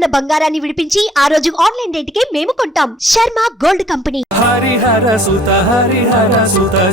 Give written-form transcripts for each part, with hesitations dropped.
ఉన్న బంగారాన్ని విడిపించి ఆ రోజు ఆన్లైన్ రేటుకే మేము కొంటాం. Sharma gold company. హరిహర సుత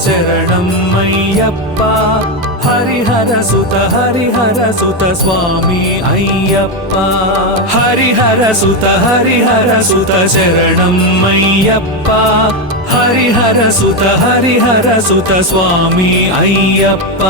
శరణం అయ్యప్ప. హరిహర సుత స్వామి అయ్యప్ప. హరిహర సుత శరణం అయ్యప్ప. హరిహర సుత స్వామి అయ్యప్ప.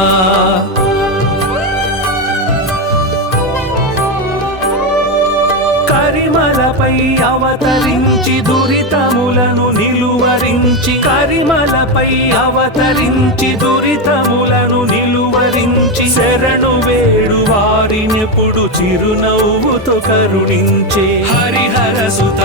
కరిమలపై అవతరించి దురితములను నిలువరించి. కరిమలపై అవతరించి దురితములను నిలువరించి. శరణు వేడు వారినెప్పుడు చిరునవ్వుతో కరుణించే. హరిహర సుత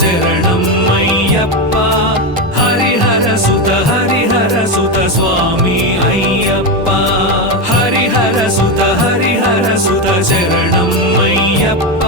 శరణం అయ్యప్ప. హరిహర సుత స్వామి అయ్యప్ప. హరిహర సుత శరణం అయ్యప్ప.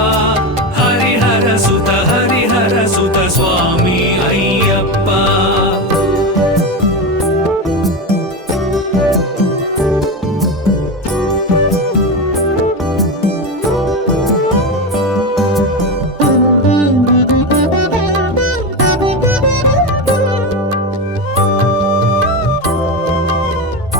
హరిహర సుత స్వామి అయ్యప్ప.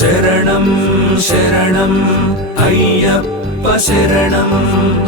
శరణం శరణం అయ్యప్ప శరణం.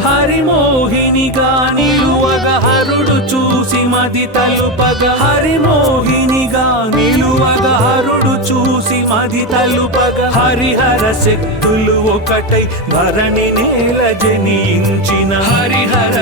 హరిమోహినిగా నిలువగ హరుడు చూసి మది తలుపగ. హరిమోహినిగా నిలువగ హరుడు చూసి మది తలుపగ. హరిహర శక్తులు ఒకటై ధరణి నేల జనించిన. హరిహర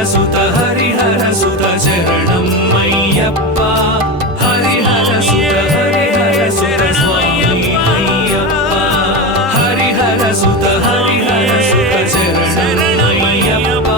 సుత శరణం అయ్యప్ప. హరిహర సుత స్వామి అయ్యప్ప. హరిహర సుత శరణం అయ్యప్ప.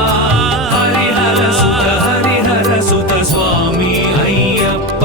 హరిహర సుత స్వామి అయ్యప్ప.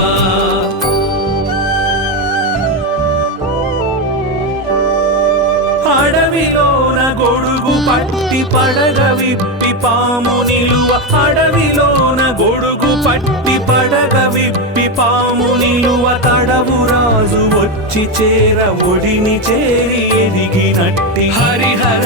అడవిలోన గొడుగు పట్టి పడగ విప్పి పాము నిలువ. అడవిలోన గొడుగు పట్టి పడగ విప్పి పాము నిలువ. తడవు రాజు వచ్చి చేర ఒడిని చేరి ఎదిగినట్టి. హరిహర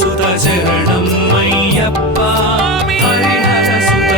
సుత శరణం అయ్యప్ప. హరిహర సుత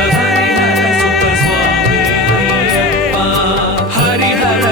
స్వామి అయ్యప్ప. హరిహర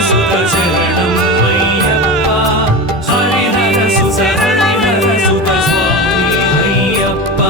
సుత శరణం అయ్యప్ప. హరిహర సుత స్వామి అయ్యప్ప.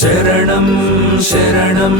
శరణం శరణం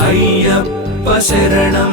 అయ్యప్ప శరణం.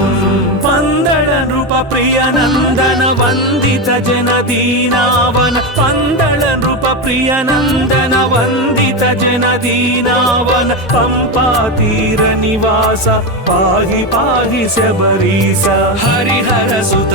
పందళ నృప ప్రియ నందన వందిత జన దీనావన. పందళ నృప ప్రియ నందన వందిత జన దీనావన. పంపా తీర నివాస పాహి శబరీస. హరిహర సుత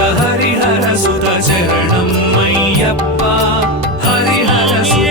శరణం అయ్యప్ప. హరిహర సుత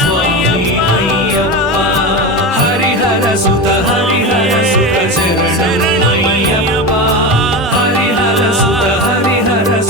స్వామి అయ్యప్ప. హరిహర సుత శరణం అయ్యప్ప. హరిహర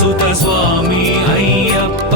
సుత స్వామి అయ్యప్ప.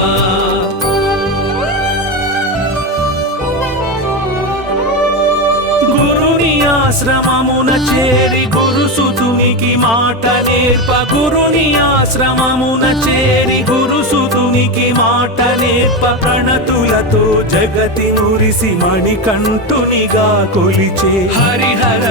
గురుని ఆశ్రమమున చేరి గురుసుతునికి మాట నేర్ప. గురుని ఆశ్రమమున చేరి గురుసుతునికి మాట నేర్ప. ప్రణతులతో జగతి నురిసి మణికంఠునిగా కొలిచే. హరిహర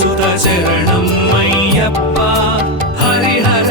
సుత శరణం అయ్యప్ప. హరిహర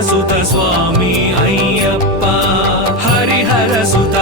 సుత స్వామి అయ్యప్ప. హరిహర సుత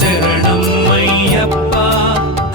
శరణం అయ్యప్ప.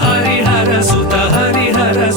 హరిహర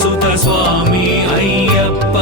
సుత స్వామి అయ్యప్ప.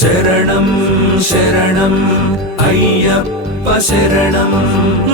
శరణం శరణం అయ్యప్ప శరణం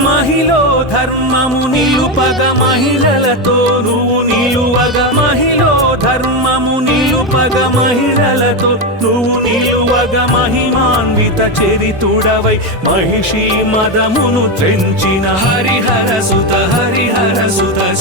మహిలో ధర్మము నిలుపగ మహిళలతో నువ్వు నిలువగ మహిలో ధర్మము నిలుపగ మహిళలతో నువ్వు నిలువగ మహిమాన్విత చరితుడవై మహిషి మదమును త్రెంచిన హరిహర సుత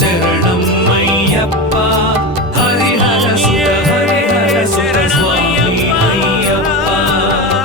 శరణం అయ్యప్ప హరిహర సుత స్వామి అయ్యప్ప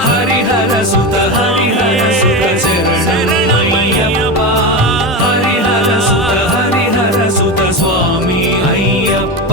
హరిహర సుత శరణం అయ్యప్ప హరిహర సుత స్వామి అయ్యప్ప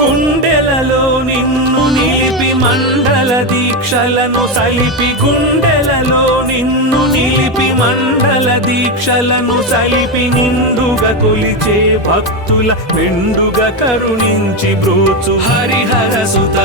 గుండెలలో నిన్ను నిలిపి మండల దీక్షలను సలిపి గుండెలలో నిన్ను నిలిపి మండల దీక్షలను సలిపి నిండుగా కొలిచే భక్తుల మెండుగా కరుణించి బ్రోచు హరిహర సుత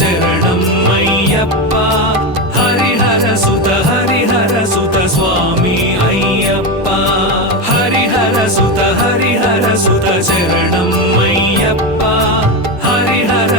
శరణం అయ్యప్ప హరిహర సుత స్వామి అయ్యప్ప హరిహర సుత శరణం అయ్యప్ప హరిహర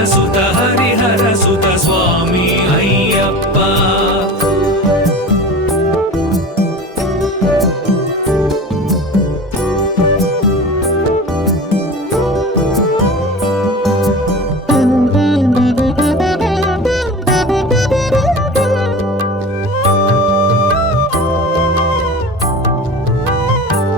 సుత స్వామి అయ్యప్ప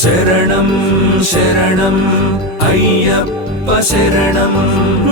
శరణం శరణం అయ్యప్ప శరణం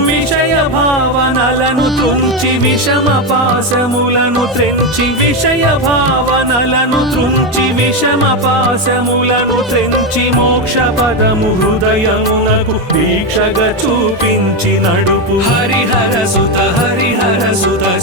విషయ భావనలను త్రుంచి విషమ పాశములను త్రెంచి విషయ భావనలను త్రుంచి విషమ పాశములను త్రెంచి మోక్ష పదము హృదయమునకు దీక్షగా చూపించి నడుపు హరిహర సుత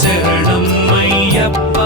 శరణం అయ్యప్ప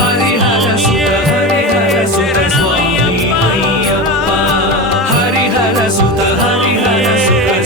హరిహర సుత స్వామి అయ్యప్ప హరిహర సుత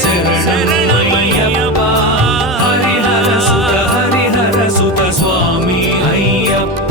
శరణం అయ్యప్ప హరిహర సుత స్వామి అయ్యప్ప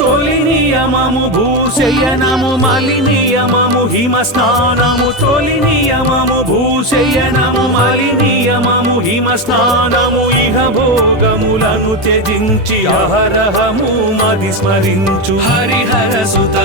తొలి నియమము భూశయనము మలి నియమము హిమ స్నానము తొలి నియమము భూశయనము మలి నియమము హిమ స్నానము ఇహ భోగములను త్యజించి అహరహము మది స్మరించు హరిహర సుత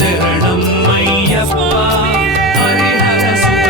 శరణం అయ్యప్ప హరిహర సుత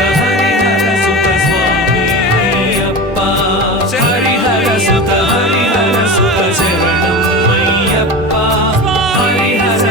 స్వామి అయ్యప్ప హరిహర సుత శరణం అయ్యప్ప హరిహర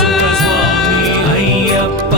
సుత స్వామి అయ్యప్ప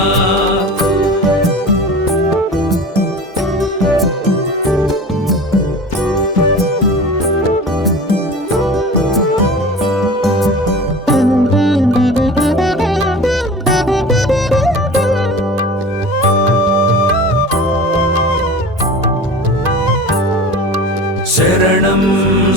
శరణం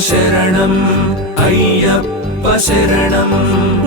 శరణం అయ్యప్ప శరణం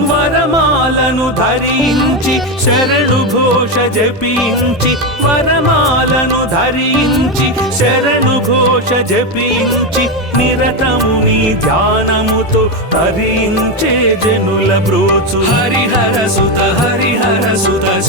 వరమాలను ధరించి శరణు ఘోష జపించి వరమాలను ధరించి శరణు ఘోష జపించి నిరతము నీ ధ్యానముతో తరించే జనుల బ్రోచు హరిహర సుత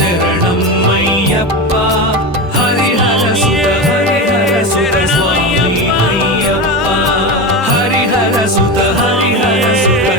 శరణం అయ్యప్ప హరిహర సుత స్వామి అయ్యప్ప హరిహర సుత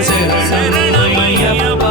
శరణం అయ్యప్ప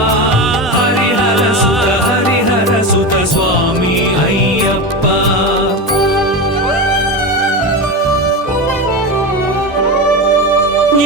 హరిహర సుత స్వామి అయ్యప్ప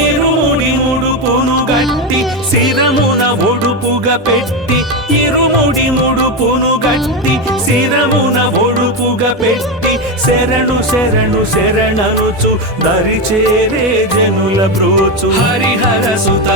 ఇరుముడి ముడుపును గట్టి శిరమున ఒడుపుగా పెట్టి ఇరుముడి ముడుపును గట్టి శిరమున ఒడుపుగా పెట్టి శరణు శరణనుచు దరి చేరే జనుల బ్రోచు హరిహర సుత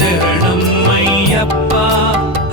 శరణం అయ్యప్ప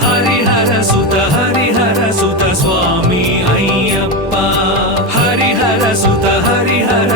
హరిహర సుత స్వామి అయ్యప్ప హరిహర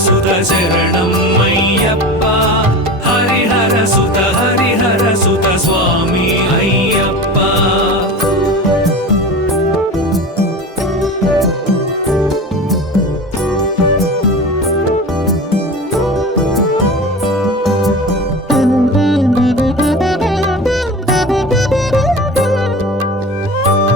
సుత శరణం అయ్యప్ప హరిహర సుత స్వామి అయ్యప్ప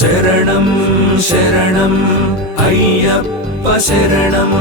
శరణం శరణం అయ్యప్ప శరణం.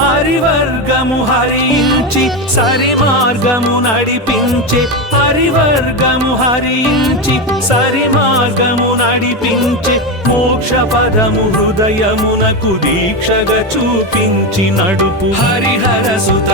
హరివర్గము హరించి సరి మార్గము నడిపించే, హరివర్గము హరించి సరి మార్గము నడిపించే, మోక్ష పదము హృదయమునకు దీక్షగా చూపించి నడుపు. హరిహర సుత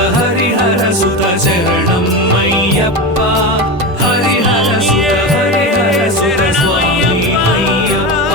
శరణం అయ్యప్ప. హరిహర సుత స్వామి అయ్యప్ప.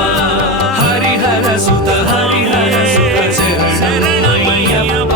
హరిహర సుత శరణం అయ్యప్ప.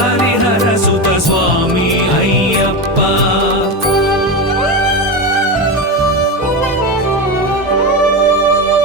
హరిహర సుత స్వామి అయ్యప్ప.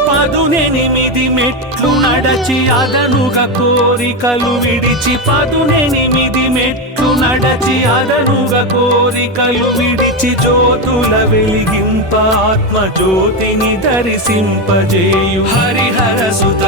పదునెనిమిది మెట్లు నడచి అదనుగా కోరికలు విడిచి, పదునెనిమిది మెట్లు నడచి అదనుగా కోరికలు విడిచి, జ్యోతుల వెలిగింప ఆత్మ జ్యోతిని దర్శింపజేయు. హరిహర సుత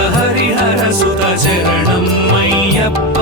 శరణం అయ్యప్ప.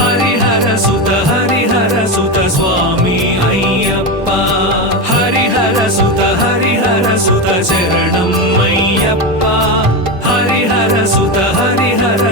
హరిహర సుత స్వామి అయ్యప్ప. హరిహర సుత శరణం అయ్యప్ప. హరిహర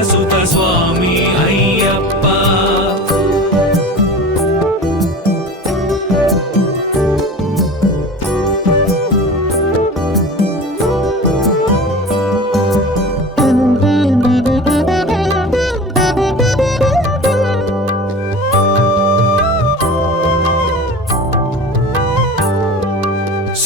సుత స్వామి అయ్యప్ప.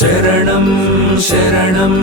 శరణం శరణం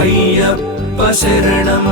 అయ్యప్ప శరణం.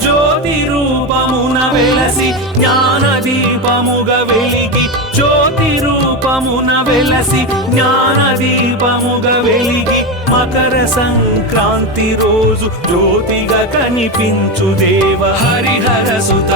జ్యోతి రూపమున వెలసి జ్ఞాన దీపముగా వెలిగి, జ్యోతి రూపమున వెలసి జ్ఞాన దీపముగా వెలిగి, మకర సంక్రాంతి రోజు జ్యోతిగా కనిపించు దేవ. హరిహర సుత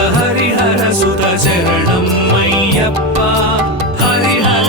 శరణం అయ్యప్ప. హరిహర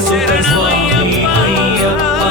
సుత స్వామి అయ్యప్ప.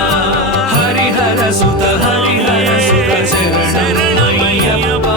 హరిహర సుత శరణం అయ్యప్ప.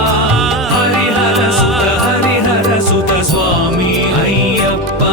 హరిహర సుత స్వామి అయ్యప్ప.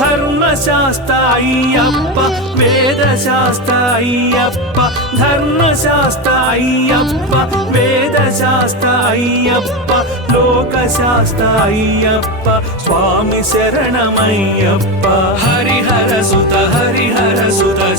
ధర్మశాస్త్ర అయ్యప్ప, వేదశాస్త్ర అయ్యప్ప. ధర్మశాస్త్ర అయ్యప్ప, వేదశాస్త్ర అయ్యప్ప. లోకశాస్త్ర అయ్యప్ప, స్వామి శరణమయ్యప్ప. హరిహర సుత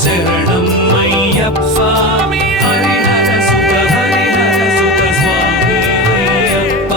శరణం అయ్యప్ప. హరిహర సుత స్వామి అయ్యప్ప.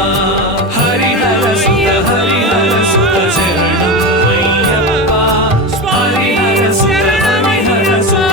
హరిహర సుత శరణం అయ్యప్ప. హరిహర సుత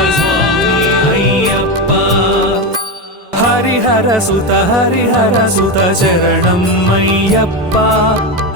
స్వామి అయ్యప్ప. హరిహర సుత శరణం అయ్యప్ప.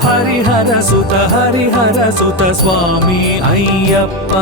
హరిహర సుత స్వామి అయ్యప్ప.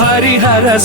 హరిహర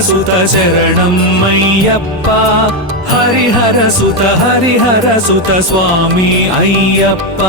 సుత శరణం అయ్యప్ప. హరిహర సుత స్వామి అయ్యప్ప.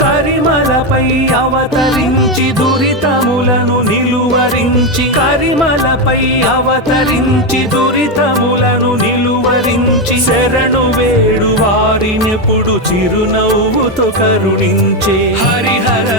కరిమలపై అవతరించి దురితములను నిలువరించి, కరిమలపై అవతరించి దురితములను నిలువరించి, శరణు వేడు వారినెప్పుడు చిరునవ్వుతో కరుణించే. హరిహర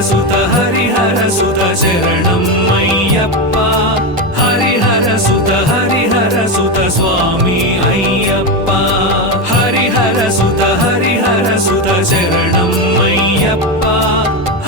సుత శరణం అయ్యప్ప. హరిహర సుత స్వామి అయ్యప్ప. హరిహర సుత శరణం అయ్యప్ప.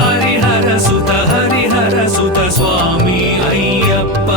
హరిహర సుత స్వామి అయ్యప్ప.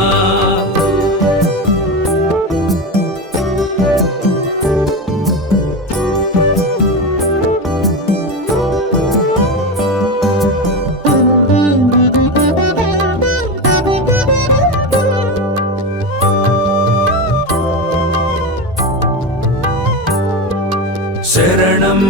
శరణం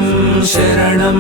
శరణం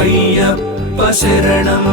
అయ్యప్ప శరణం.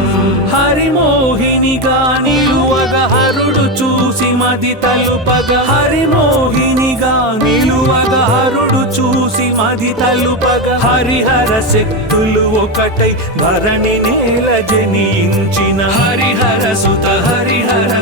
హరిమోహినిగా నిలువగా హరుడు చూసి మది తలుపగా, హరిమోహినిగా నిలువగా హరుడు చూసి మది తలుపగా, హరిహర శక్తులు ఒకటై ధరణి నేల జనించిన. హరిహర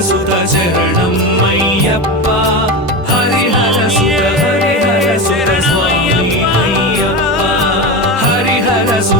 సుత శరణం అయ్యప్ప. హరిహర సుత స్వామి అయ్యప్ప. హరిహర సుత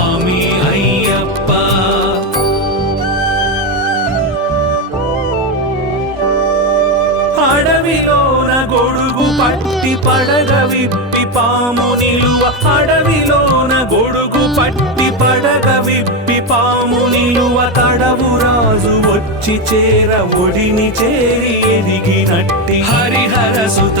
అడవిలోన గొడుగు పట్టి పడగ విప్పి పాము నిలువ అడవిలోన గొడుగు పట్టి పడగ విప్పి పాము నిలువ తడవు రాజు వచ్చి చేర ఒడిని చేరి ఎదిగినట్టి హరిహర సుత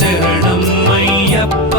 శరణం అయ్యప్ప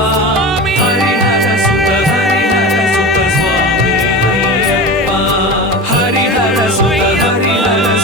హరిహర సుత స్వామి అయ్యప్ప హరిహర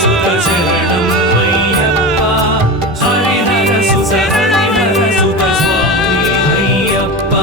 సుత శరణం అయ్యప్ప హరిహర సుత స్వామి అయ్యప్ప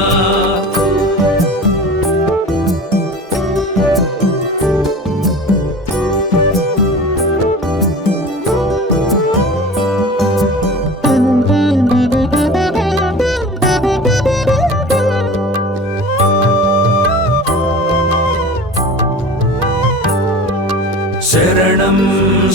శరణం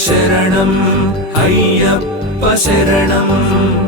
శరణం అయ్యప్ప శరణం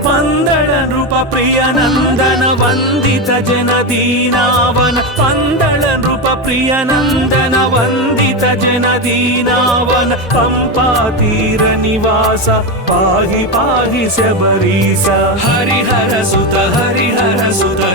పందళ నృప ప్రియ నందన వందిత జన దీనావన పందళ నృప ప్రియ నందన వందిత జన దీనావన పంపా తీర నివాస పాహి పాహి శబరీస హరిహర సుత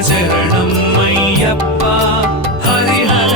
శరణం అయ్యప్ప హరిహర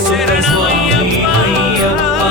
సుత స్వామి అయ్యప్ప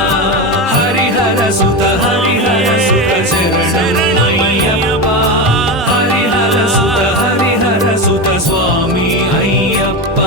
హరిహర సుత శరణం అయ్యప్ప హరిహర సుత స్వామి అయ్యప్ప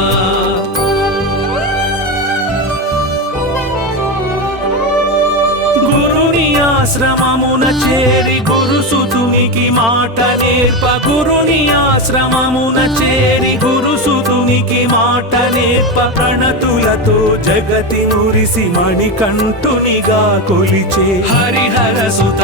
గురుని ఆశ్రమమున చేరి గురుసుతునికి మాట నేర్ప గురుని ఆశ్రమమున చేరి గురుసుతునికి మాట నేర్ప ప్రణతులతో జగతి నురిసి మణికంఠునిగా కొలిచే హరిహర సుత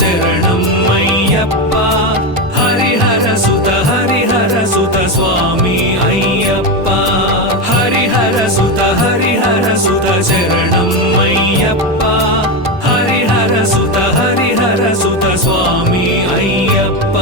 శరణం అయ్యప్ప హరిహర సుత స్వామి అయ్యప్ప హరిహర సుత శరణం అయ్యప్ప హరిహర సుత స్వామి అయ్యప్ప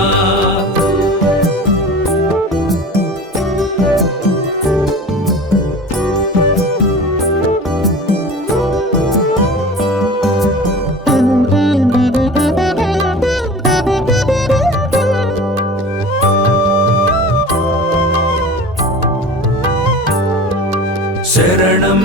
శరణం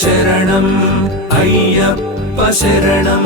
శరణం అయ్యప్ప శరణం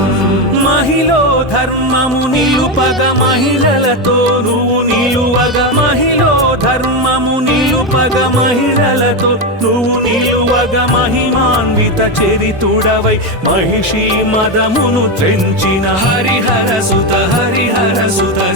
మహిళో ధర్మము నిలుపగ మహిళలతో నువ్వు నిలువగ మహిళో ధర్మము నిలుపగ మహిళలతో నువ్వు నిలువగ మహిమాన్విత చరితుడవై మహిషి మదమును త్రెంచిన హరిహర సుత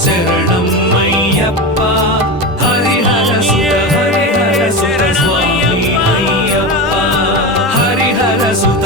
శరణం అయ్యప్ప హరిహర సుత స్వామి అయ్యప్ప హరిహర సుత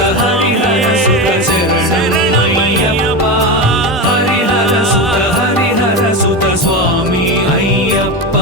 శరణం అయ్యప్ప హరిహర సుత స్వామి అయ్యప్ప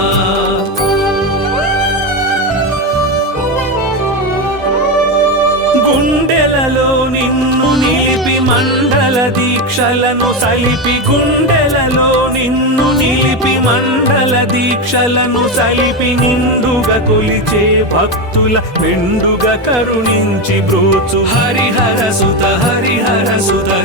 గుండెలలో నిన్ను నిలిపి మండల దీక్షలను సలిపి గుండెలలో నిన్ను నిలిపి మండల దీక్షలను సలిపి నిండుగా కొలిచే భక్తుల మెండుగా కరుణించి బ్రోచు హరిహర సుత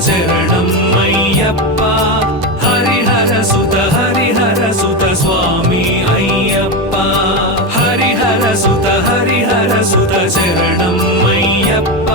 శరణం అయ్యప్ప హరిహర సుత స్వామి అయ్యప్ప హరిహర సుత శరణం అయ్యప్ప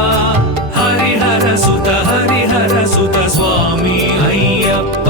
హరిహర సుత స్వామి అయ్యప్ప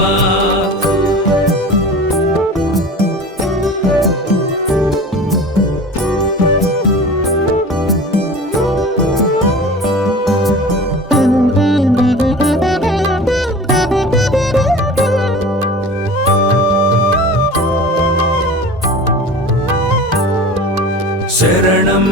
శరణం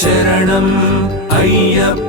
శరణం అయ్యప్ప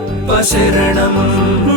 శరణం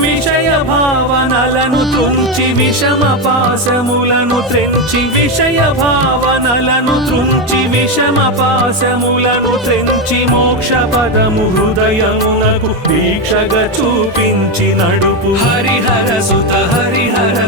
విషయ భావనలను తుంచి విషమ పాశములను త్రెంచి విషయ భావనలను తుంచి విషమ పాశములను త్రెంచి మోక్ష పదము హృదయమునకు దీక్షగా చూపించి నడుపు హరిహర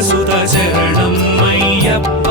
సుత శరణం అయ్యప్ప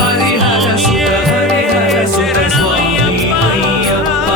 హరిహర సుత స్వామి అయ్యప్ప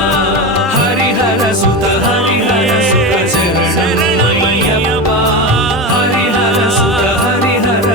హరిహర సుత శరణం అయ్యప్ప హరిహర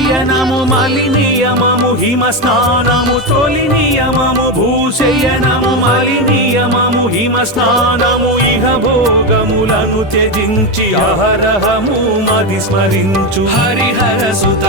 భూశయనము మలి నియమము హిమ స్నానము తొలి నియమము భూశయనము మలి నియమము హిమ స్నానము ఇహ భోగములను త్యజించి అహరహము మది స్మరించు హరిహర సుత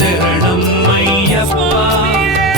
శరణం అయ్యప్ప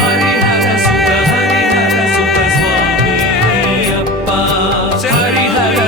హరిహర సుత స్వామి అయ్యప్ప హరిహర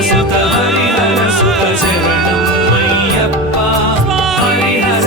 సుత శరణం అయ్యప్ప హరిహర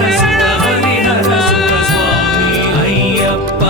సుత స్వామి అయ్యప్ప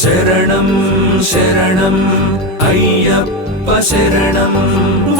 శరణం శరణం అయ్యప్ప శరణం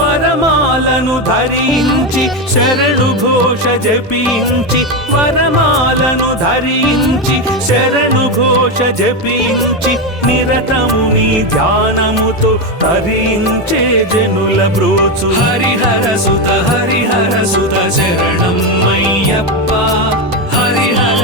వరమాలను ధరించి శరణు ఘోష జపించి వరమాలను ధరించి శరణు ఘోష జపించి నిరతము నీ ధ్యానముతో తరించే జనుల బ్రోచు హరిహర సుత శరణం అయ్యప్ప హరిహర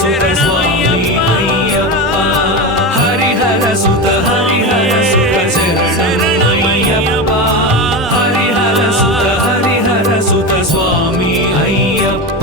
సుత స్వామి అయ్యప్ప హరిహర సుత శరణం అయ్యప్ప హరిహర సుత స్వామి అయ్యప్ప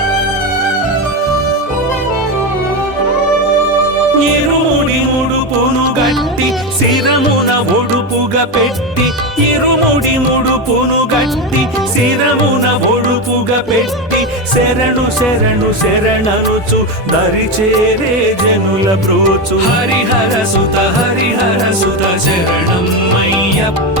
ఇరుముడి ముడుపును గట్టి శిరమున ఒడుపుగా పెట్టి ఇరుముడి ముడుపును గట్టి శిరమున ఒడుపుగా పెట్టి శరణు శరణు శరణనుచు దరి చేరే జనుల బ్రోచు హరిహర సుత శరణం అయ్యప్ప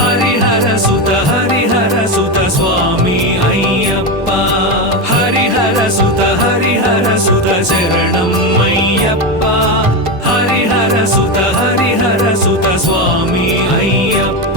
హరిహర సుత స్వామి అయ్యప్ప హరిహర సుత శరణం అయ్యప్ప హరిహర సుత స్వామి అయ్యప్ప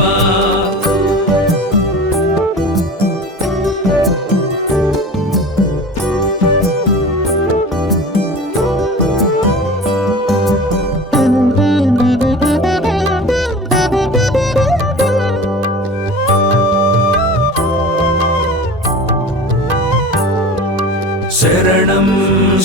శరణం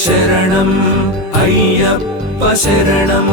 శరణం అయ్యప్ప శరణం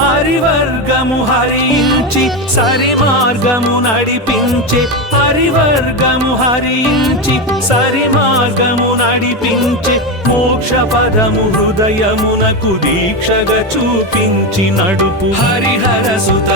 హరివర్గము హరించి సరి మార్గము నడిపించే హరివర్గము హరించి సరి మార్గము నడిపించే మోక్ష పదము హృదయమునకు దీక్షగా చూపించి నడుపు హరిహర సుత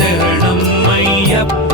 శరణం అయ్యప్ప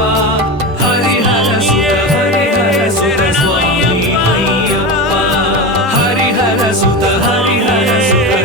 హరిహర సుత స్వామి అయ్యప్ప హరిహర సుత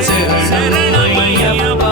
శరణం అయ్యప్ప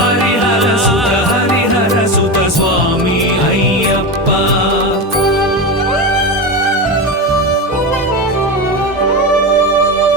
హరిహర సుత స్వామి అయ్యప్ప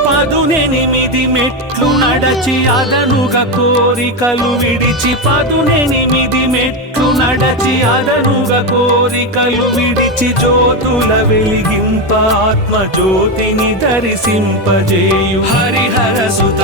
పదునెనిమిది మెట్లు నడచి అదనుగా కోరికలు విడిచి పదునెనిమిది మెట్లు నడచి అదనుగా కోరికలు విడిచి జ్యోతుల వెలిగింప ఆత్మ జ్యోతిని దర్శింపజేయు హరిహర సుత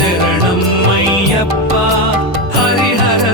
శరణం అయ్యప్ప హరిహర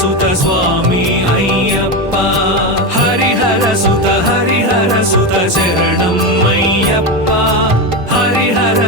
సుత స్వామి అయ్యప్ప హరిహర సుత శరణం అయ్యప్ప హరిహర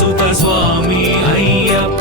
సుత స్వామి అయ్యప్ప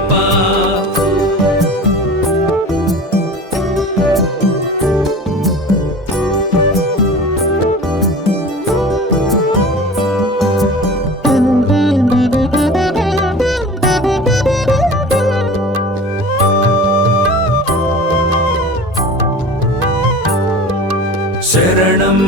శరణం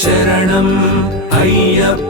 శరణం అయ్యప్ప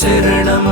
శరణం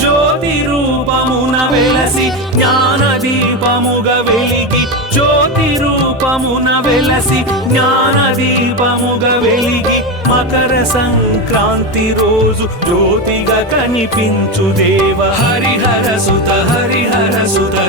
జ్యోతి రూపమున వెలసి జ్ఞాన దీపముగా వెలిగి జ్యోతి రూపమున వెలసి జ్ఞాన దీపముగా వెలిగి మకర సంక్రాంతి రోజు జ్యోతిగా కనిపించు దేవ హరిహర సుత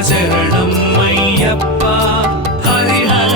శరణం అయ్యప్ప హరిహర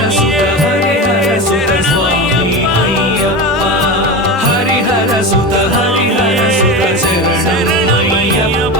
సుత స్వామి అయ్యప్ప హరిహర సుత శరణం అయ్యప్ప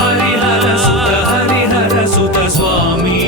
హరిహర సుత స్వామి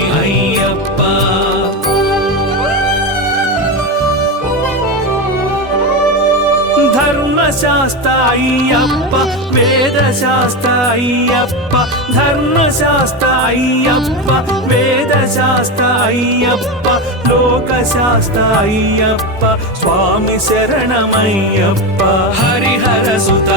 ధర్మశాస్త్ర అయ్యప్ప వేదశాస్త్ర అయ్యప్ప ధర్మశాస్త్ర అయ్యప్ప వేదశాస్త్ర అయ్యప్ప లోకశాస్త్ర అయ్యప్ప స్వామి శరణమయ్యప్ప హరిహర సుత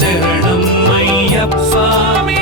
శరణం అయ్యప్ప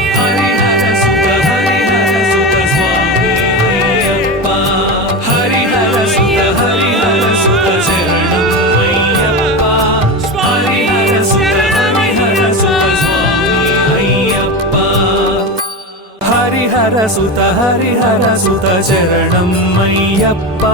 హరిహర సుత స్వామి అయ్యప్ప హరిహర సుత శరణం అయ్యప్ప హరిహర సుత స్వామి అయ్యప్ప హరిహర సుత శరణం అయ్యప్ప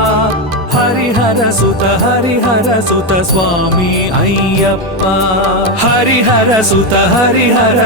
హరిహర సుత స్వామి అయ్యప్ప హరిహర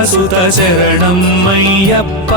సుత శరణం అయ్యప్ప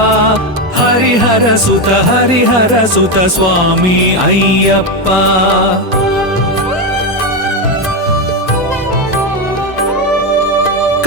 హరిహర సుత స్వామి అయ్యప్ప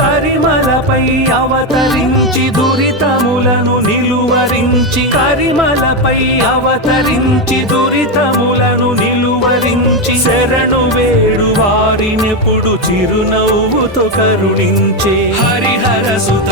కరిమలపై అవతరించి దురితములను నిలువరించి కరిమలపై అవతరించి దురితములను నిలువరించి శరణు వేడు వారినెప్పుడు చిరునవ్వుతో కరుణించే హరిహర సుత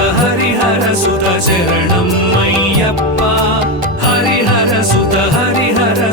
శరణం అయ్యప్ప హరిహర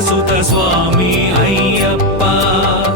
సుత స్వామి అయ్యప్ప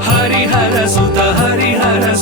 హరిహర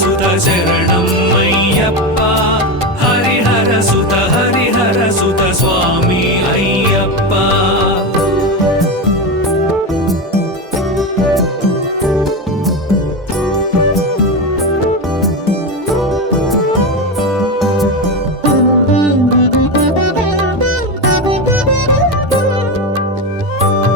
సుత శరణం అయ్యప్ప హరిహర సుత స్వామి అయ్యప్ప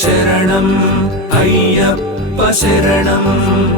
శరణం అయ్యప్ప శరణం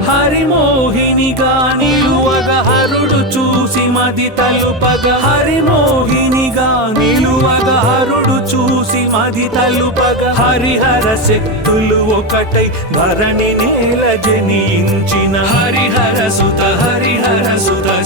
హరిమోహినిగా నిలువగా హరుడు చూసి మది తలుపగా హరిమోహినిగా నిలువగా హరుడు చూసి మది తలుపగా హరిహర శక్తులు ఒకటై ధరణి నేల జనించిన హరిహర సుత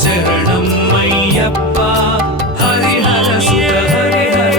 శరణం అయ్యప్ప హరిహర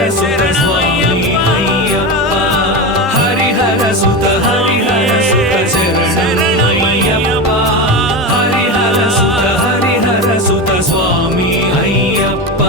సుత స్వామి అయ్యప్ప హరిహర సుత శరణం అయ్యప్ప హరిహర సుత స్వామి అయ్యప్ప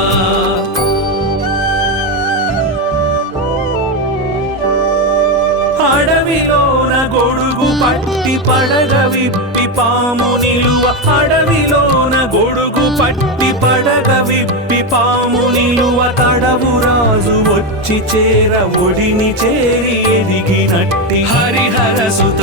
అడవిలోన గొడుగు పట్టి పడగ విప్పి పాము నిలువ అడవిలోన గొడుగు పట్టి పడగ విప్పి పాము నిలువ తడవు రాజు వచ్చి చేర ఒడిని చేరి ఎదిగినట్టి హరిహర సుత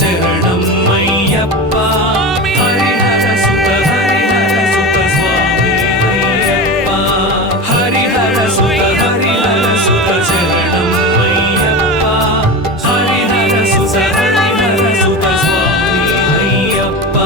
శరణం అయ్యప్ప హరిహర సుత స్వామి అయ్యప్ప హరిహర సుత శరణం అయ్యప్ప హరిహర సుత స్వామి అయ్యప్ప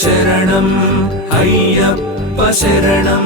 శరణం అయ్యప్ప శరణం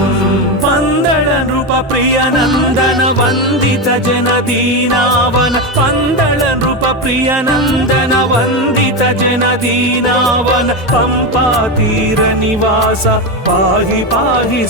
పందళ నృప ప్రియ నందన వందిత జన దీనావన పందళ నృప ప్రియ నందన వందిత జన దీనావన పంపా తీర నివాస పాహి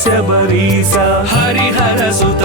శబరీస హరిహర సుత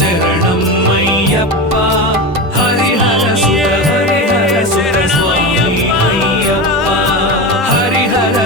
శరణం అయ్యప్ప హరిహర సుత స్వామి అయ్యప్ప హరిహర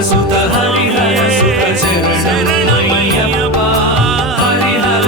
సుత శరణం అయ్యప్ప హరిహర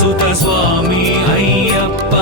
సుత స్వామి అయ్యప్ప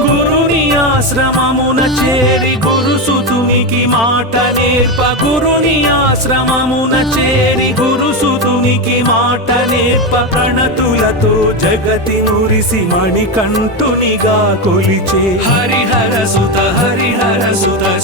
గురుని ఆశ్రమమున చేరి గురుసుతునికి మాట నేర్ప గురుని ఆశ్రమమున చేరి గురుసుతునికి మాట నేర్ప ప్రణతులతో జగతి నురిసి మణికంఠునిగా కొలిచే హరిహర సుత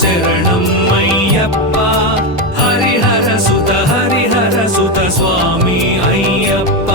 శరణం అయ్యప్ప హరిహర సుత స్వామి అయ్యప్ప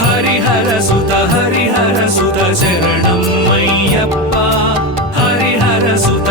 హరిహర సుత శరణం అయ్యప్ప హరిహర సుత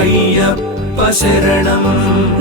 అయ్యప్ప శరణం.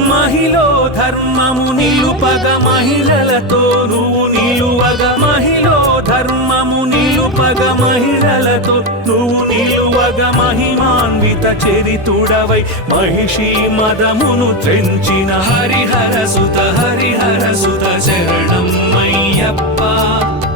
మహిళో ధర్మము నిలుపగ మహిళలతో నువ్వు నిలువగ, మహిళో ధర్మము నిలుపగ మహిళలతో నువ్వు నిలువగ, మహిమాన్విత చరితుడవై మహిషి మదమును త్రెంచిన హరిహర సుత హరిహర సుత శరణం అయ్యప్ప.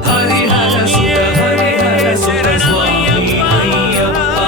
హరిహర సుత హరిహర సుత స్వామి అయ్యప్ప.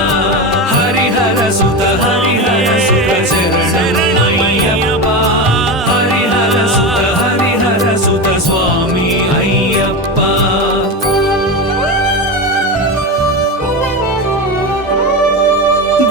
హరిహర సుత హరిహర సుత శరణం అయ్యప్ప. హరిహర సుత హరిహర సుత స్వామి అయ్యప్ప.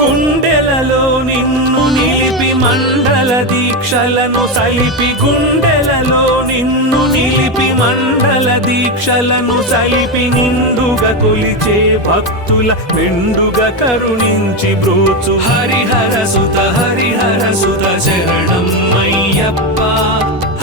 గుండెలలో నిన్ను నిలిపి మండల దీక్షలను సలిపి, గుండెలలో నిన్ను నిలిపి మండల దీక్షలను సలిపి, నిండుగా కొలిచే భక్తుల మెండుగా కరుణించి బ్రోచు హరిహర సుత హరిహర సుత శరణం అయ్యప్ప.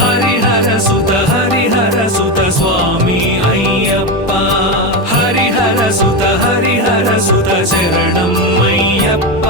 హరిహర సుత హరిహర సుత స్వామి అయ్యప్ప. హరిహర సుత హరిహర సుత శరణం అయ్యప్ప.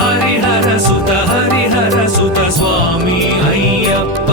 హరిహర సుత హరిహర సుత స్వామి అయ్యప్ప.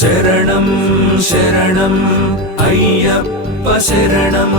శరణం శరణం అయ్యప్ప శరణం.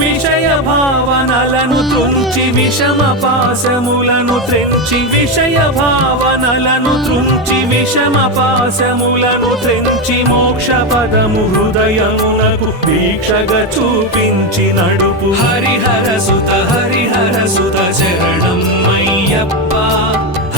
విషయ భావనలను తుంచి విషమ పాశములను త్రెంచి, విషయ భావనలను తుంచి విషమ పాశములను త్రెంచి, మోక్ష పదము హృదయమునకు దీక్షగా చూపించి నడుపు హరిహర సుత హరిహర సుత శరణం అయ్యప్ప.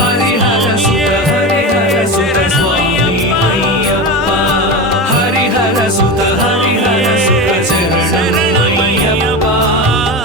హరిహర సుత హరిహర సుత స్వామి అయ్యప్ప. హరిహర సుత హరిహర సుత శరణం అయ్యప్ప.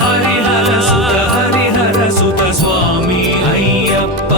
హరిహర సుత హరిహర సుత స్వామి అయ్యప్ప.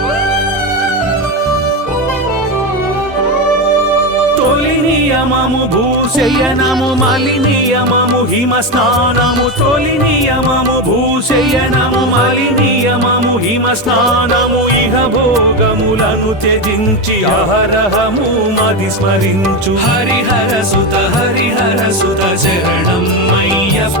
తొలి నియమము భూశయనము మలి నియమము హిమ స్నానము, తొలి నియమము భూశయనము మలి నియమము హిమ స్నానము, ఇహ భోగములను త్యజించి అహరహము మది స్మరించు హరిహర సుత హరిహర సుత శరణం అయ్యప్ప.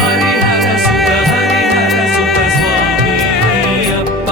హరిహర సుత హరిహర సుత స్వామి అయ్యప్ప.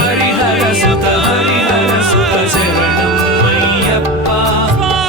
హరిహర సుత హరిహర సుత శరణం అయ్యప్ప.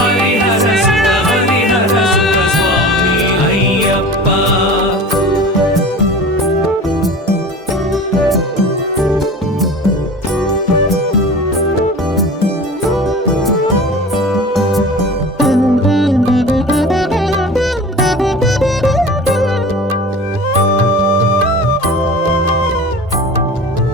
హరిహర సుత హరిహర సుత స్వామి అయ్యప్ప.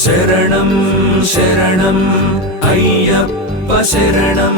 శరణం శరణం అయ్యప్ప శరణం.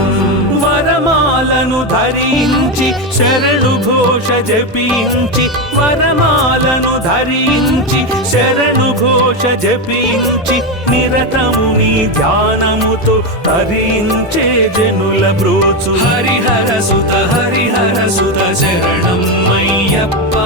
వరమాలను ధరించి శరణు ఘోష జపించి, వరమాలను ధరించి శరణు ఘోష జపించి, నిరతము నీ ధ్యానముతో తరించే జనుల బ్రోచు హరిహర సుత హరిహర సుత శరణం అయ్యప్ప.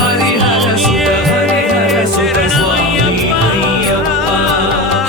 హరిహర సుత హరిహర సుత స్వామి అయ్యప్ప.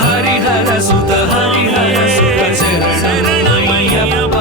హరిహర సుత హరిహర సుత శరణం అయ్యప్ప.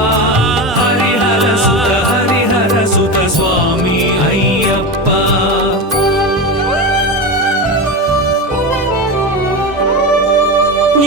హరిహర సుత హరిహర సుత స్వామి అయ్యప్ప.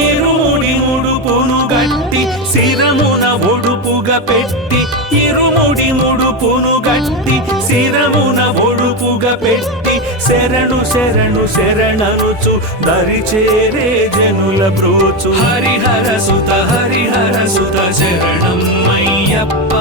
ఇరుముడి ముడుపును గట్టి శిరమున ఒడుపుగా పెట్టి, ఇరుముడి ముడుపును గట్టి శిరమున ఒడుపుగా పెట్టి, శరణు శరణు శరణనుచు దరిచేరే జనుల బ్రోచు హరిహర సుత హరిహర సుత శరణం అయ్యప్ప.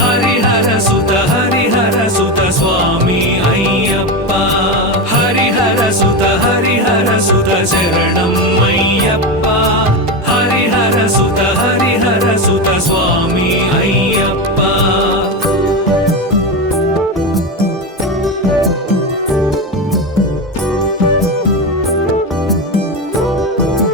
హరిహర సుత హరిహర సుత స్వామి అయ్యప్ప. హరిహర సుత హరిహర సుత శరణం అయ్యప్ప. హరిహర సుత హరిహర సుత స్వామి అయ్యప్ప.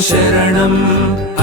శరణం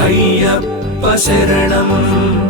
అయ్యప్ప శరణం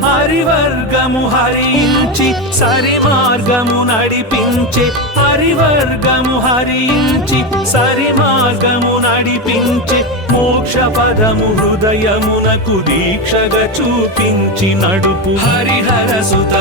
హరివర్గము హరించి సరి మార్గము నడిపించే హరివర్గము హరించి సరి మార్గము నడిపించే మోక్ష పదము హృదయమునకు దీక్షగా చూపించి నడుపు హరిహర సుత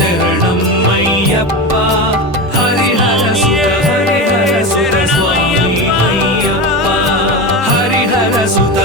శరణం అయ్యప్ప హరిహర సుత స్వామి అయ్యప్ప హరిహర సుత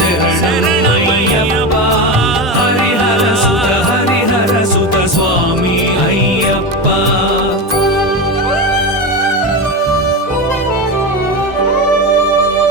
శరణం అయ్యప్ప హరిహర సుత స్వామి అయ్యప్ప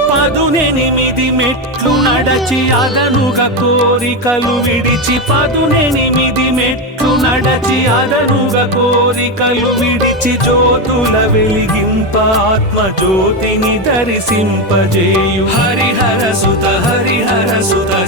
పదునెనిమిది మెట్లు నడచి అదనుగా కోరికలు విడిచి పదునెనిమిది మెట్లు నడచి అదనుగా కోరికలు విడిచి జ్యోతుల వెలిగింప ఆత్మ జ్యోతిని దర్శింపజేయు హరిహర సుత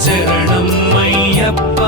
శరణం అయ్యప్ప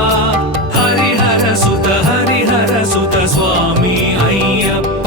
హరిహర సుత స్వామి అయ్యప్ప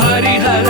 హరిహర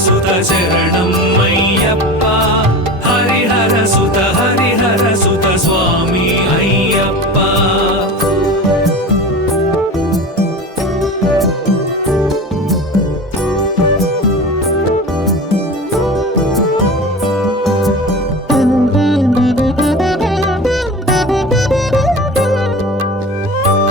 సుత శరణం అయ్యప్ప హరిహర సుత స్వామి అయ్యప్ప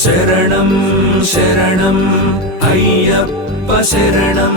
శరణం శరణం అయ్యప్ప శరణం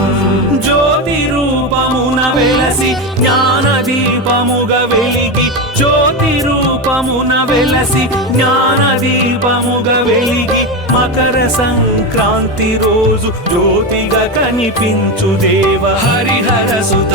జ్యోతి రూపమున వెలసి జ్ఞాన దీపముగా వెలిగి జ్యోతి రూపమున వెలసి జ్ఞాన దీపముగా వెలిగి మకర సంక్రాంతి రోజు జ్యోతిగా కనిపించు దేవ హరిహర సుత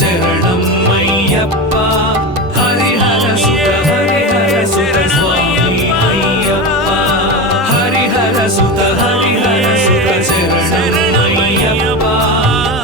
శరణం అయ్యప్ప హరిహర సుత స్వామి అయ్యప్ప హరిహర సుత శరణం అయ్యప్ప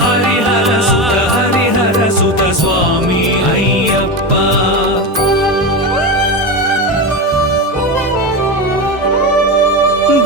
హరిహర సుత స్వామి అయ్యప్ప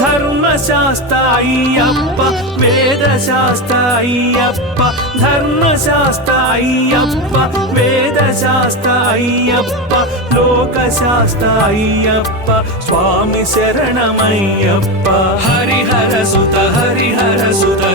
ధర్మశాస్త్ర అయ్యప్ప వేదశాస్త్ర అయ్యప్ప ధర్మశాస్త్ర అయ్యప్ప వేదశాస్త్ర అయ్యప్ప లోకశాస్త్ర అయ్యప్ప స్వామి శరణమయ్యప్ప హరిహర సుత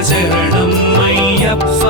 శరణం అయ్యప్ప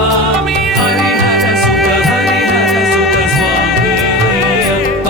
హరిహర సుత స్వామి అయ్యప్ప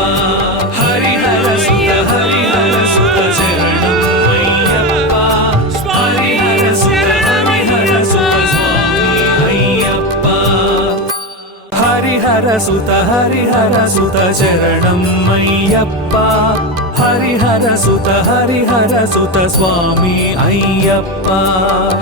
హరిహర సుత శరణం అయ్యప్ప హరిహర సుత స్వామి అయ్యప్ప హరిహర సుత శరణం అయ్యప్ప హరిహర సుత స్వామి అయ్యప్ప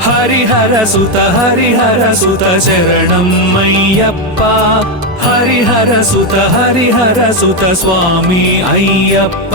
హరిహర సుత శరణం అయ్యప్ప హరిహర సుత స్వామి అయ్యప్ప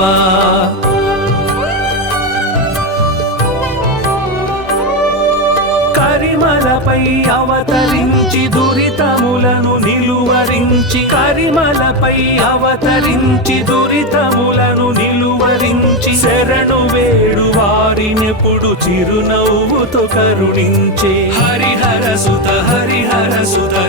కరిమలపై అవతరించి దురితములను నిలువరించి కరిమలపై అవతరించి దురితములను నిలువరించి శరణు వేడు వారినెప్పుడు చిరునవ్వుతో కరుణించే హరిహర సుత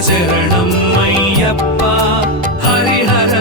శరణం అయ్యప్ప హరిహర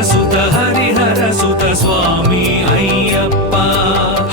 సుత స్వామి అయ్యప్ప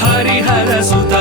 హరిహర సుత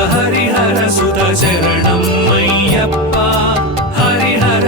శరణం అయ్యప్ప హరిహర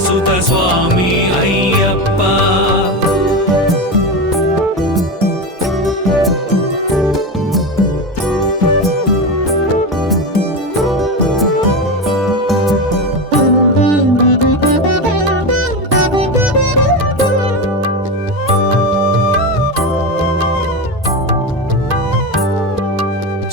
సుత స్వామి అయ్యప్ప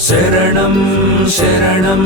శరణం శరణం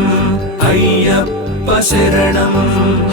అయ్యప్ప శరణం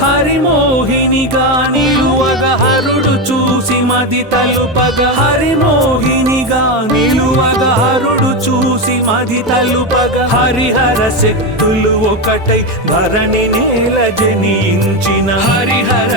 హరిమోహినిగా నిలువగా హరుడు చూసి మది తలుపగా హరిమోహినిగా నిలువగా హరుడు చూసి మది తలుపగా హరిహర శక్తులు ఒకటై ధరణి నేల జనించిన హరిహర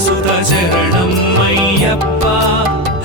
సుత శరణం అయ్యప్ప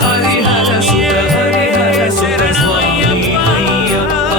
హరిహర సుత స్వామి అయ్యప్ప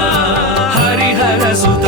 హరిహర సుత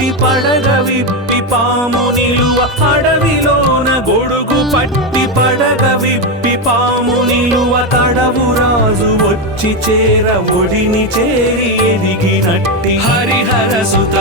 పట్టి పడగ విప్పి పాము నిలువ అడవిలోన గొడుగు పట్టి పడగ విప్పి పాము నిలువ తడవు రాజు వచ్చి చేర ఒడిని చేరి ఎదిగినట్టి హరిహర సుత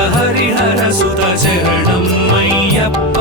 శరణం అయ్యప్ప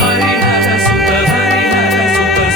హరిహర సుత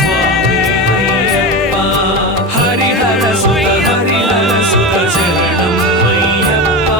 స్వామి అయ్యప్ప హరిహర సుత శరణం అయ్యప్ప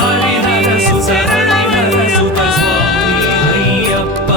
హరిహర సుత స్వామి అయ్యప్ప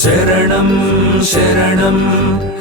శరణం శరణం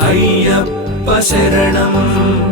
అయ్యప్ప శరణం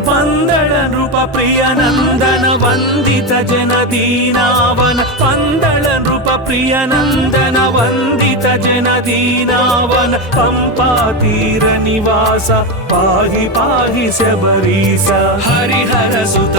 పందళ నృప ప్రియ నందన వందిత జన దీనావన పందళ నృప ప్రియ నందన వందిత జన దీనావన పంపా తీర నివాస పాహి పాహి శబరీశ హరిహర సుత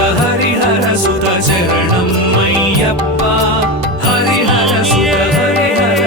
శరణం అయ్యప్ప హరిహర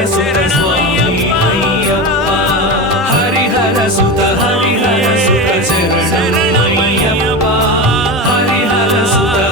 సుత స్వామి అయ్యప్ప హరిహర సుత శరణం అయ్యప్ప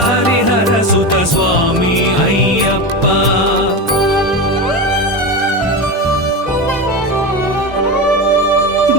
హరిహర సుత స్వామి అయ్యప్ప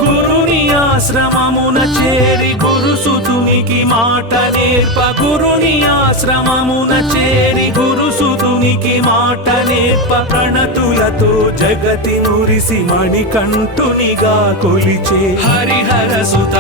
గురుని ఆశ్రమమున చేరి గురుసుతునికి మాట నేర్ప గురుని ఆశ్రమమున చేరి గురుసుతునికి మాట నేర్ప ప్రణతులతో జగతి మురిసి మణికంఠునిగా కొలిచే హరిహర సుత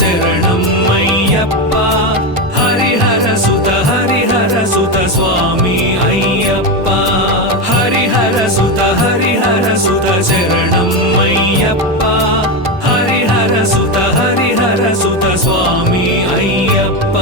శరణం అయ్యప్ప హరిహర సుత స్వామి అయ్యప్ప హరిహర సుత శరణం అయ్యప్ప హరిహర సుత స్వామి అయ్యప్ప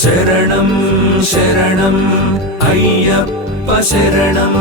శరణం శరణం అయ్యప్ప శరణం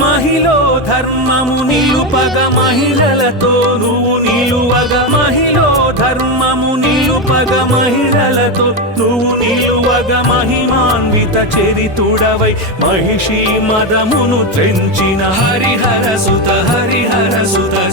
మహిళో ధర్మము నిలుపగ మహిళలతో నువ్వు నిలువగ మహిళో ధర్మము నిలుపగ మహిళలతో నువ్వు నిలువగ మహిమాన్విత చరితుడవై మహిషి మదమును త్రెంచిన హరిహర సుత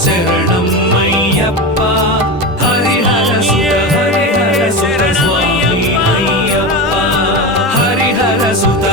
శరణం అయ్యప్ప హరిహర సుత స్వామి అయ్యప్ప హరిహర సుత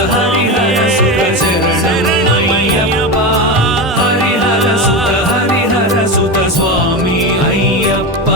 శరణం అయ్యప్ప హరిహర సుత స్వామి అయ్యప్ప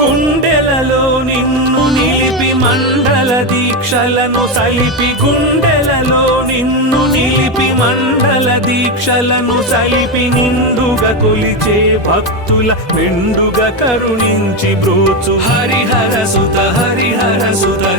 గుండెలలో నిన్ను నిలిపి మండల దీక్షలను సలిపి గుండెలలో నిన్ను నిలిపి మండల దీక్షలను సలిపి నిండుగా కొలిచే భక్తుల మెండుగా కరుణించి బ్రోచు హరిహర సుత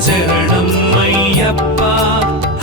శరణం అయ్యప్ప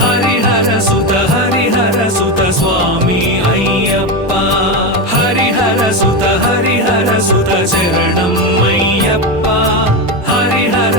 హరిహర సుత స్వామి అయ్యప్ప హరిహర సుత శరణం అయ్యప్ప హరిహర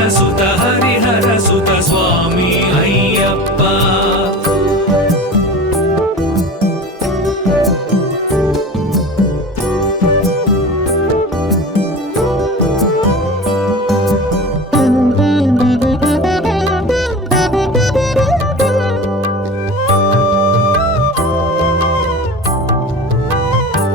సుత స్వామి అయ్యప్ప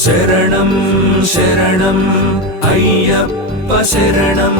శరణం శరణం అయ్యప్ప శరణం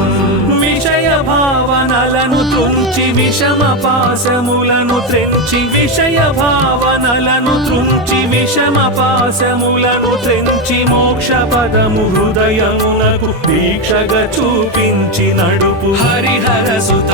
విషయ భావనలను తుంచి విషమ పాశములను త్రెంచి విషయ భావనలను తుంచి విషమ పాశములను త్రెంచి మోక్ష పదము హృదయమునకు దీక్షగా చూపించి నడుపు హరిహర సుత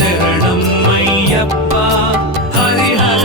శరణం అయ్యప్ప హరిహర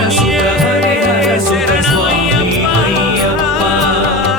సుత స్వామి అయ్యప్ప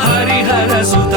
హరిహర సుత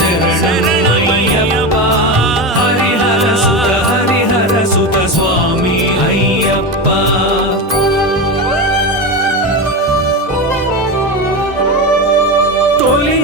శరణం అయ్యప్ప హరిహర సుత స్వామి అయ్యప్ప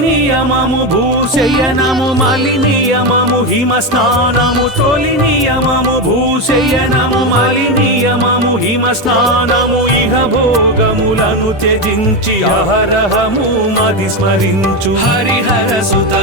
నియమము భూశయనము మలి నియమము హిమ స్నానము తొలి నియమము భూశయనము మలి నియమము హిమ స్నానము ఇహ భోగములను త్యజించి అహరహము మది స్మరించు హరిహర సుత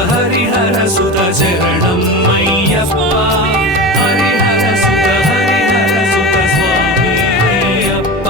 శరణం అయ్యప్ప హరిహర సుత స్వామి అయ్యప్ప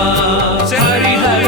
హరిహర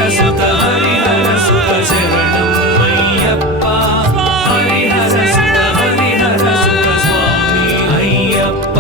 సుత శరణం అయ్యప్ప హరిహర సుత స్వామి అయ్యప్ప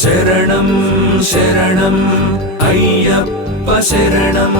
శరణం శరణం అయ్యప్ప శరణం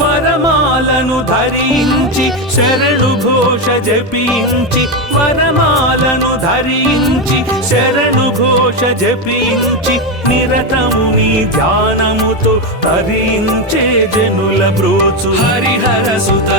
వరమాలను ధరించి శరణు ఘోష జపించి వరమాలను ధరించి శరణు ఘోష జపించి నిరతము నీ ధ్యానముతో తరించే జనుల బ్రోచు హరిహర సుత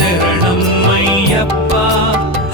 శరణం అయ్యప్ప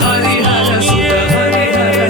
హరిహర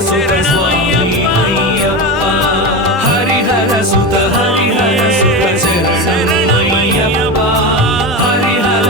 సుత స్వామి అయ్యప్ప హరిహర సుత శరణం అయ్యప్ప హరిహర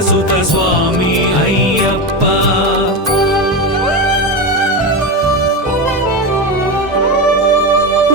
సుత స్వామి అయ్యప్ప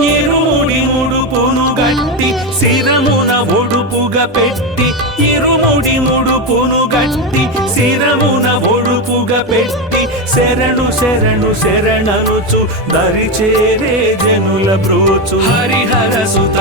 ఇరుముడి ముడుపును గట్టి శిరమున ఒడుపుగా పెట్టి ఇరుముడి ముడుపును గట్టి శిరమున ఒడుపుగా పెట్టి శరణు శరణనుచు దరి చేరే జనుల బ్రోచు హరిహర సుత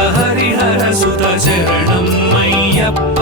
శరణం అయ్యప్ప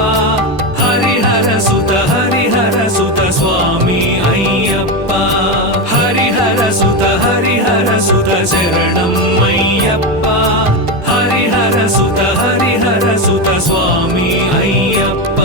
హరిహర సుత స్వామి అయ్యప్ప హరిహర సుత శరణం అయ్యప్ప హరిహర సుత స్వామి అయ్యప్ప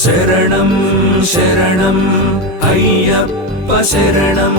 శరణం శరణం అయ్యప్ప శరణం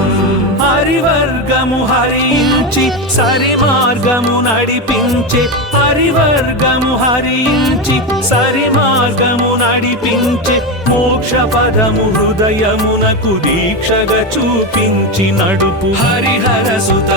హరివర్గము హరించి సరి మార్గము నడిపించే హరివర్గము హరించి సరి మార్గము నడిపించే మోక్ష పదము హృదయమునకు దీక్షగా చూపించి నడుపు హరిహర సుత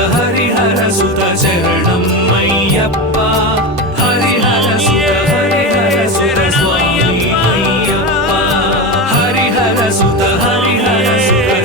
శరణం అయ్యప్ప హరిహర సుత స్వామి అయ్యప్ప హరిహర సుత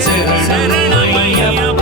శరణం అయ్యప్ప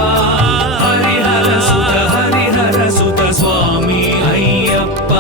హరిహర సుత స్వామి అయ్యప్ప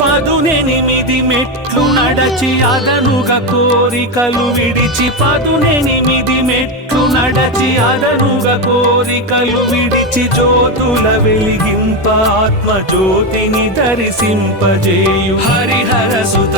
పదునెనిమిది మెట్లు నడచి అదనుగా కోరికలు విడిచి పదునెనిమిది మెట్లు నడచి అదనుగా కోరికలు విడిచి జ్యోతుల వెలిగింప ఆత్మ జ్యోతిని దర్శింపజేయు హరిహర సుత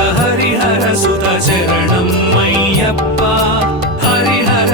శరణం అయ్యప్ప హరిహర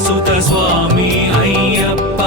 సుత స్వామి అయ్యప్ప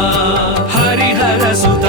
హరిహర సుత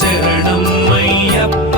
శరణం అయ్యప్ప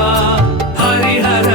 హరిహర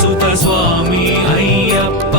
సుత స్వామి అయ్యప్ప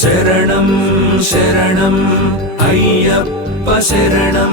శరణం శరణం అయ్యప్ప శరణం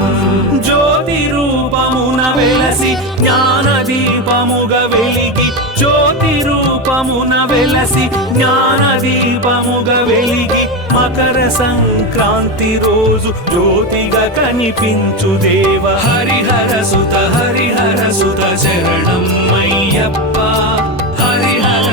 జ్యోతి రూపమున వెలసి జ్ఞాన దీపముగా వెలిగి జ్యోతి రూపమున వెలసి జ్ఞాన దీపముగా వెలిగి మకర సంక్రాంతి రోజు జ్యోతిగా కనిపించు దేవ హరిహర సుత శరణం అయ్యప్ప హరిహర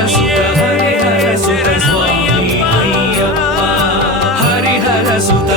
సుత స్వామి అయ్యప్ప హరిహర సుత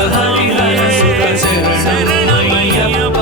శరణం అయ్యప్ప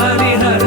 హరిహర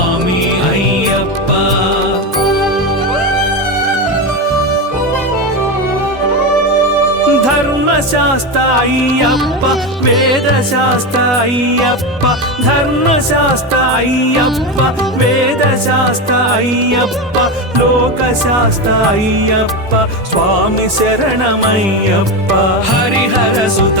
శాస్త్ర అయ్యప్ప వేద శాస్త్ర అయ్యప్ప ధర్మశాస్త్ర అయ్యప్ప వేద శాస్త్ర అయ్యప్ప లోక శాస్త్ర అయ్యప్ప స్వామి శరణమయ్యప్ప హరిహర సుత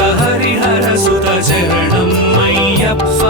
శరణం అయ్యప్ప